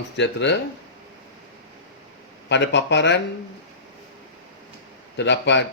salam sejahtera. Pada paparan terdapat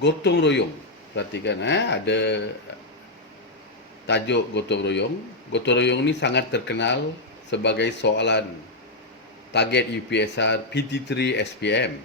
gotong royong. Perhatikan, ada tajuk gotong royong. Gotong royong ni sangat terkenal sebagai soalan target UPSR PT3 SPM.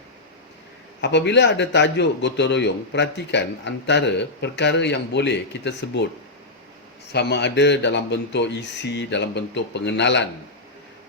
Apabila ada tajuk gotong royong, perhatikan antara perkara yang boleh kita sebut sama ada dalam bentuk isi, dalam bentuk pengenalan,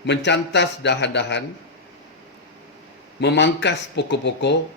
mencantas dahan-dahan, memangkas pokok-pokok,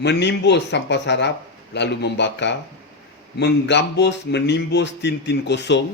menimbus sampah sarap lalu membakar, menggambus, menimbus tin-tin kosong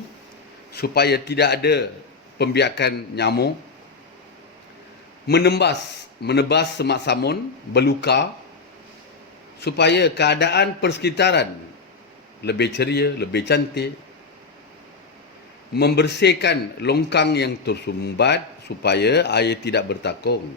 supaya tidak ada pembiakan nyamuk, menebas semak samun, berluka supaya keadaan persekitaran lebih ceria, lebih cantik, membersihkan longkang yang tersumbat supaya air tidak bertakung.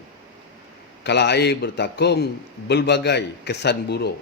Kalau air bertakung, berbagai kesan buruk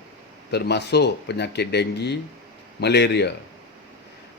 termasuk penyakit denggi, malaria.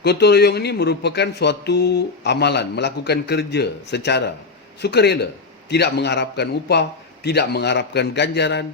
Gotong royong ini merupakan suatu amalan melakukan kerja secara sukarela, tidak mengharapkan upah, tidak mengharapkan ganjaran.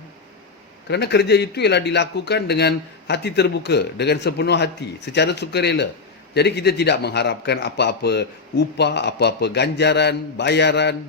Kerana kerja itu ialah dilakukan dengan hati terbuka, dengan sepenuh hati, secara sukarela. Jadi kita tidak mengharapkan apa-apa upah, apa-apa ganjaran, bayaran.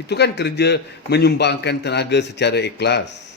Itu kan kerja menyumbangkan tenaga secara ikhlas.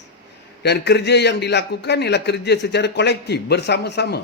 Dan kerja yang dilakukan ialah kerja secara kolektif, bersama-sama.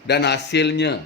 Dan hasilnya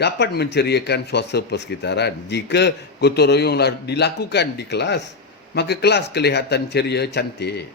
dapat menceriakan suasana persekitaran. Jika gotong royong dilakukan di kelas, maka kelas kelihatan ceria, cantik.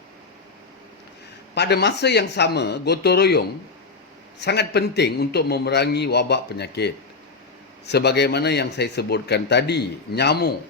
Pada masa yang sama, gotong royong sangat penting untuk memerangi wabak penyakit. Sebagaimana yang saya sebutkan tadi, nyamuk.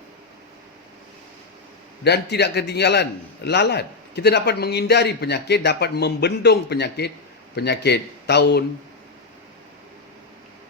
Dan tidak ketinggalan, lalat. Kita dapat menghindari penyakit, dapat membendung penyakit, penyakit taun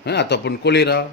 ataupun kolera.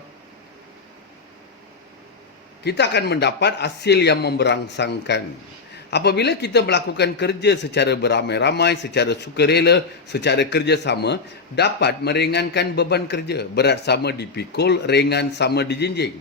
Kita akan mendapat hasil yang memberangsangkan. Apabila kita melakukan kerja secara beramai-ramai, secara sukarela, secara kerjasama, dapat meringankan beban kerja. Berat sama dipikul, ringan sama dijinjing.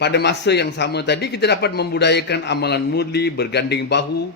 Pada masa yang sama tadi, kita dapat membudayakan amalan murni, berganding bahu,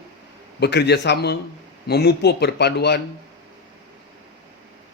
bekerjasama, memupuk perpaduan.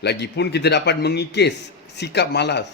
Lagipun kita dapat mengikis sikap malas.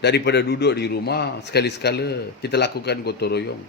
Daripada duduk di rumah, sekali-sekala kita lakukan gotong royong.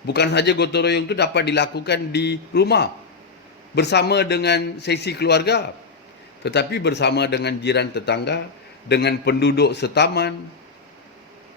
Bukan saja gotong royong itu dapat dilakukan di rumah bersama dengan sesi keluarga, tetapi bersama dengan jiran tetangga, dengan penduduk setaman.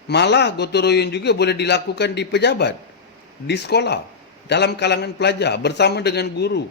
Malah gotong royong juga boleh dilakukan di pejabat, di sekolah, dalam kalangan pelajar, bersama dengan guru.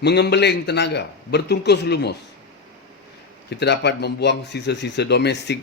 Mengembeling tenaga, bertungkus lumus. Kita dapat membuang sisa-sisa domestik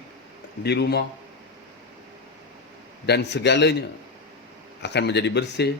di rumah. Dan segalanya akan menjadi bersih,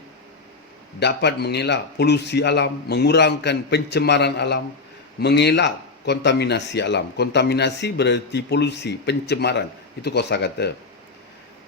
dapat mengelak polusi alam, mengurangkan pencemaran alam, mengelak kontaminasi alam. Kontaminasi berarti polusi, pencemaran. Itu kosakata.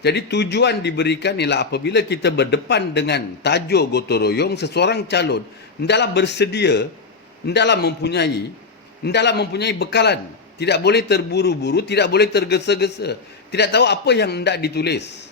Jadi tujuan diberikan ialah apabila kita berdepan dengan tajuk gotong royong, seseorang calon hendaklah bersedia, hendaklah mempunyai bekalan. Tidak boleh terburu-buru, tidak boleh tergesa-gesa. Tidak tahu apa yang hendak ditulis.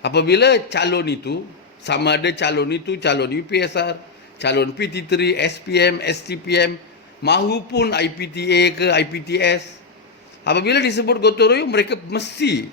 Apabila calon itu, sama ada calon itu calon UPSR, calon PT3, SPM, STPM, mahupun IPTA ke IPTS, apabila disebut gotong royong, mereka mesti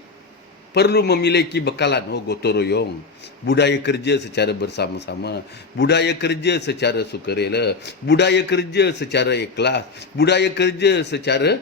perlu memiliki bekalan. Oh, gotong royong, budaya kerja secara bersama-sama, budaya kerja secara sukarela, budaya kerja secara ikhlas, budaya kerja secara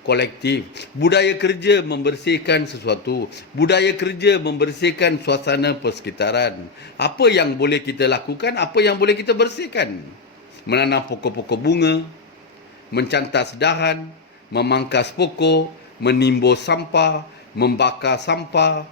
kolektif, budaya kerja membersihkan sesuatu, budaya kerja membersihkan suasana persekitaran. Apa yang boleh kita lakukan, apa yang boleh kita bersihkan? Menanam pokok-pokok bunga, mencantas dahan, memangkas pokok, menimbus sampah, membakar sampah,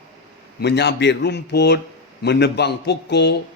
menyabit rumput, menebang pokok,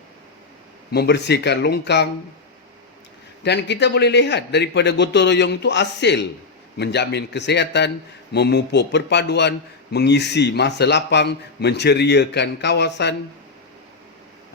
membersihkan longkang. Dan kita boleh lihat daripada gotong royong itu hasil menjamin kesihatan, memupuk perpaduan, mengisi masa lapang, menceriakan kawasan.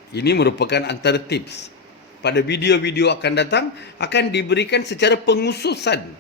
Ini merupakan antara tips. Pada video-video akan datang akan diberikan secara pengususan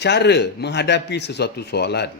cara menghadapi sesuatu soalan.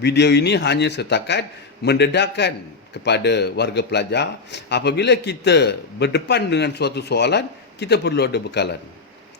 Video ini hanya setakat mendedahkan kepada warga pelajar apabila kita berdepan dengan suatu soalan, kita perlu ada bekalan.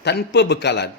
Tanpa bekalan,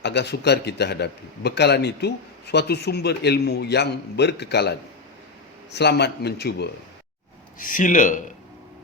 agak sukar kita hadapi. Bekalan itu suatu sumber ilmu yang berkekalan. Selamat mencuba. Sila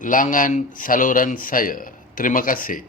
langan saluran saya. Terima kasih.